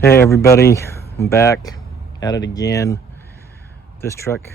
Hey everybody, I'm back at it again. This truck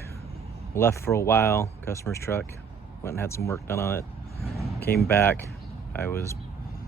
left for a while, customer's truck. Went and had some work done on it. Came back. I was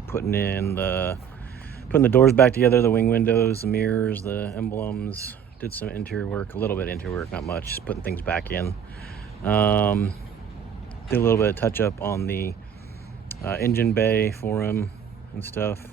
putting the doors back together, the wing windows, the mirrors, the emblems. Did some interior work, a little bit interior work, not much. Just putting things back in. Did a little bit of touch up on the engine bay for him and stuff.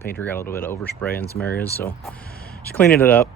Painter got a little bit of overspray in some areas, so just cleaning it up,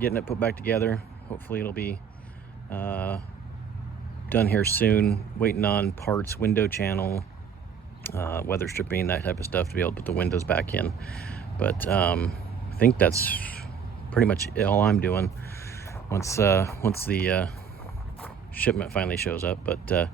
getting it put back together. Hopefully it'll be done here soon. Waiting on parts, window channel, weather stripping, that type of stuff to be able to put the windows back in. But I think that's pretty much all I'm doing once the shipment finally shows up. But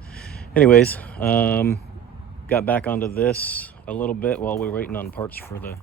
anyways, got back onto this a little bit while we were waiting on parts for the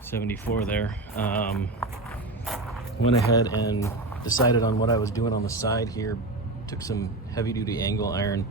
74 there. Went ahead and decided on what I was doing on the side here. Took some heavy duty angle iron,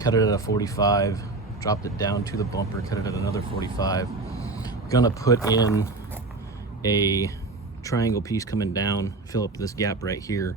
cut it at a 45, dropped it down to the bumper, cut it at another 45. Gonna put in a triangle piece coming down, fill up this gap right here,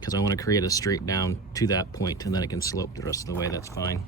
because I want to create a straight down to that point, and then it can slope the rest of the way. That's fine.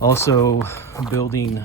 Also building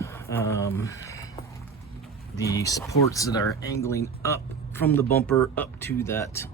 the supports that are angling up from the bumper up to that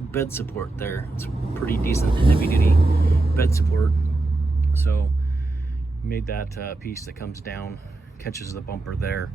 bed support there. It's pretty decent heavy duty bed support. So made that piece that comes down, catches the bumper there,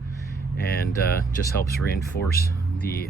and just helps reinforce the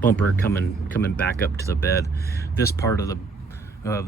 bumper coming back up to the bed. This part of the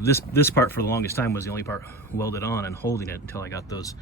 this part for the longest time was the only part welded on and holding it until I got those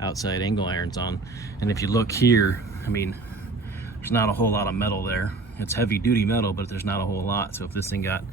outside angle irons on. And if you look here, I mean, there's not a whole lot of metal there. It's heavy duty metal, but there's not a whole lot. So if this thing got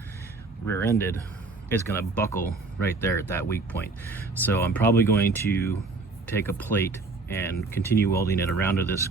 rear-ended, it's gonna buckle right there at that weak point. So I'm probably going to take a plate and continue welding it around to this,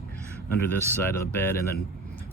under this side of the bed, and then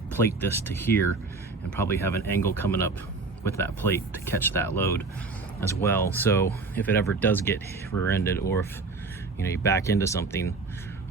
plate this to here, and probably have an angle coming up with that plate to catch that load as well. So if it ever does get rear-ended, or if you back into something,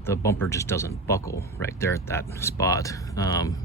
the bumper just doesn't buckle right there at that spot.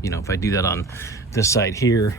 If I do that on this side here,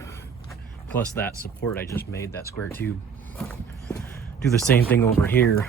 plus that support I just made, that square tube, do the same thing over here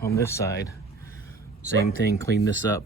on this side, same thing, clean this up,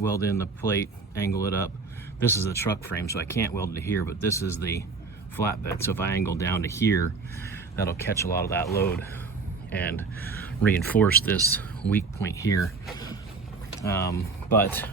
weld in the plate, angle it up. This is the truck frame, so I can't weld it here, but this is the flatbed. So if I angle down to here, that'll catch a lot of that load and reinforce this weak point here. But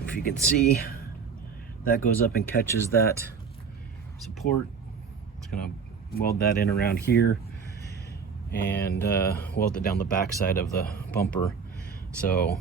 if you can see, that goes up and catches that support. It's gonna weld that in around here and weld it down the back side of the bumper. So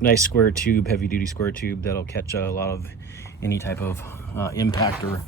nice square tube, heavy duty square tube that'll catch a lot of any type of impact, or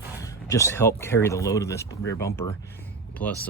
just help carry the load of this rear bumper. Plus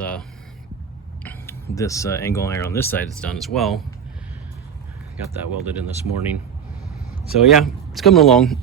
this angle iron on this side is done as well. Got that welded in this morning. So yeah, it's coming along.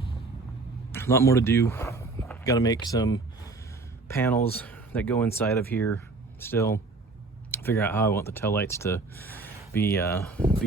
A lot more to do. Got to make some panels that go inside of here still. Figure out how I want the taillights to be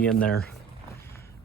in there.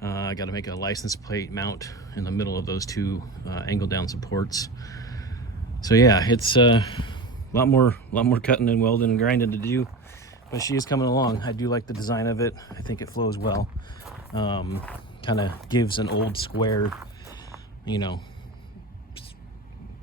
I got to make a license plate mount in the middle of those two angle down supports. So yeah, it's a lot more cutting and welding and grinding to do, but she is coming along. I do like the design of it. I think it flows well. Kind of gives an old square,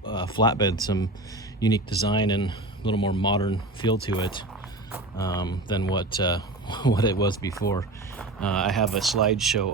flatbed some unique design and a little more modern feel to it than what it was before. I have a slideshow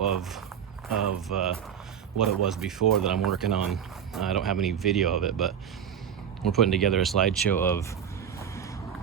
of what it was before that I'm working on. I don't have any video of it, but we're putting together a slideshow of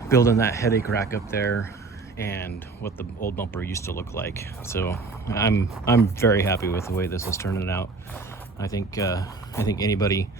building that headache rack up there and what the old bumper used to look like. So I'm very happy with the way this is turning out. I think anybody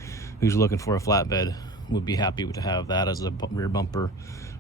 who's looking for a flatbed would be happy to have that as a rear bumper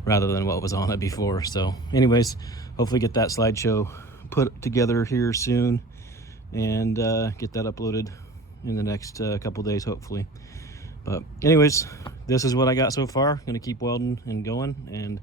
rather than what was on it before. So anyways, hopefully get that slideshow put together here soon and get that uploaded in the next couple days, hopefully. But anyways, this is what I got so far. Gonna keep welding and going, and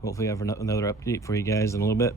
hopefully have another update for you guys in a little bit.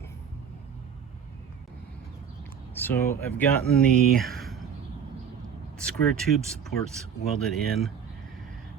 So I've gotten the square tube supports welded in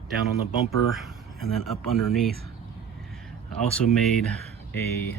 down on the bumper and then up underneath. I also made a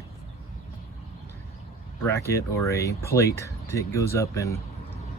bracket or a plate that goes up and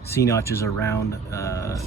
C-notches around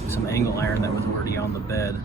some angle iron that was already on the bed,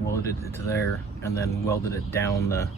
welded it to there, and then welded it down the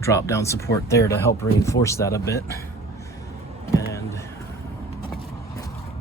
drop down support there to help reinforce that a bit. And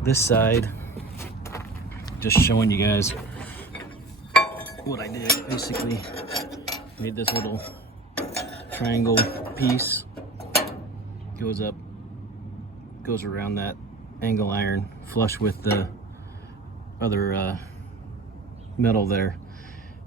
this side, just showing you guys what I did. Basically made this little triangle piece, goes up, goes around that angle iron flush with the other metal there,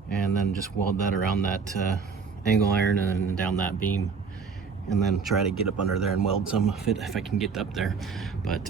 and then just weld that around that angle iron and then down that beam, and then try to get up under there and weld some of it if I can get up there. But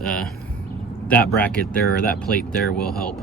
that bracket there, or that plate there, will help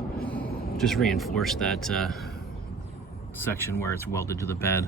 just reinforce that section where it's welded to the bed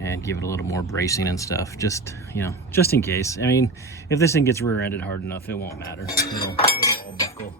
and give it a little more bracing and stuff, just, you know, just in case. I mean, if this thing gets rear-ended hard enough, it won't matter. It'll all buckle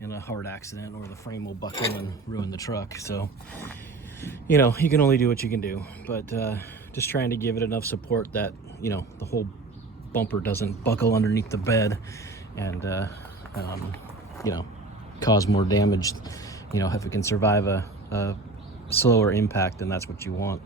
in a hard accident, or the frame will buckle and ruin the truck. So, you know, you can only do what you can do. But just trying to give it enough support that, you know, the whole bumper doesn't buckle underneath the bed and you know, cause more damage. You know, if it can survive a slower impact, then that's what you want.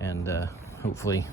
And hopefully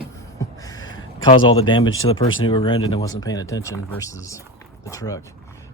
cause all the damage to the person who rear-ended and wasn't paying attention versus the truck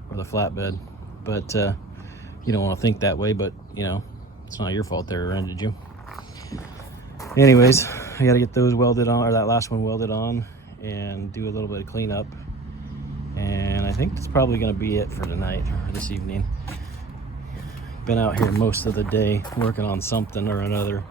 or the flatbed. But you don't want to think that way, but, you know, it's not your fault they rear-ended you. Anyways, I got to get those welded on, or that last one welded on, and do a little bit of cleanup. And I think that's probably going to be it for tonight, or this evening. Been out here most of the day working on something or another,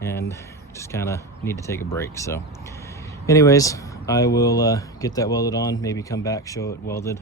and just kind of need to take a break. So anyways, I will get that welded on, maybe come back, show it welded,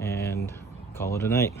and call it a night.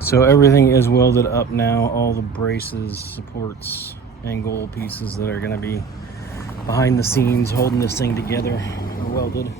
So everything is welded up now. All the braces, supports, angle pieces that are going to be behind the scenes holding this thing together are welded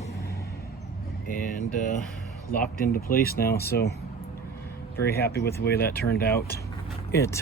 and locked into place now. So very happy with the way that turned out. It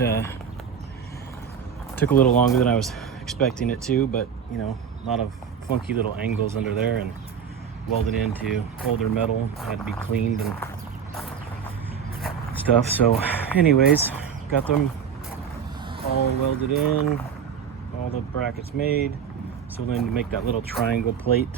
took a little longer than I was expecting it to, but, you know, a lot of funky little angles under there and welded into older metal, had to be cleaned and stuff. So anyways, got them all welded in, all the brackets made. So then to make that little triangle plate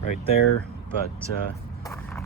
right there, but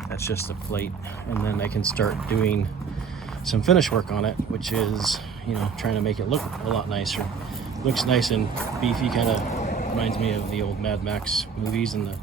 that's just a plate, and then I can start doing some finish work on it, which is, you know, trying to make it look a lot nicer. Looks nice and beefy, kind of reminds me of the old Mad Max movies and the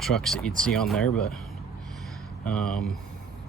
trucks that you'd see on there, but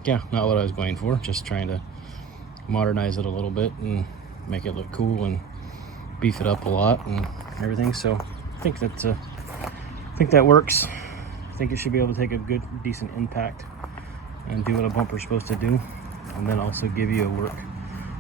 yeah, not what I was going for. Just trying to modernize it a little bit and make it look cool and beef it up a lot and everything. So I think that works. I think it should be able to take a good, decent impact and do what a bumper's supposed to do, and then also give you a work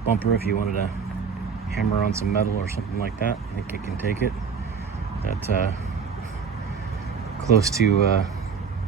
bumper if you wanted to hammer on some metal or something like that. I think it can take it. That close to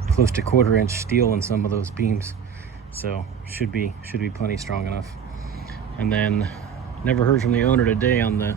1/4-inch steel in some of those beams, so should be plenty strong enough. And then never heard from the owner today on the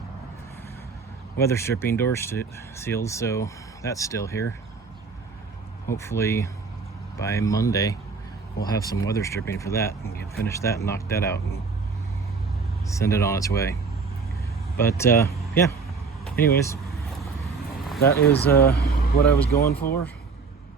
weather stripping door seals, so that's still here. Hopefully by Monday we'll have some weather stripping for that and get finish that and knock that out and send it on its way. But yeah, anyways, that is what I was going for.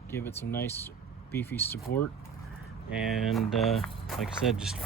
Give it some nice beefy support, and like I said, just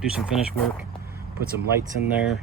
do some finish work, put some lights in there,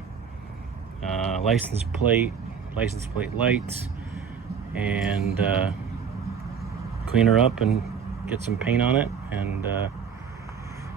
license plate lights, and clean her up and get some paint on it, and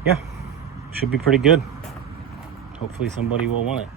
yeah, should be pretty good. Hopefully somebody will want it.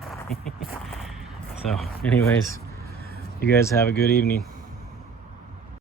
So anyways, you guys have a good evening.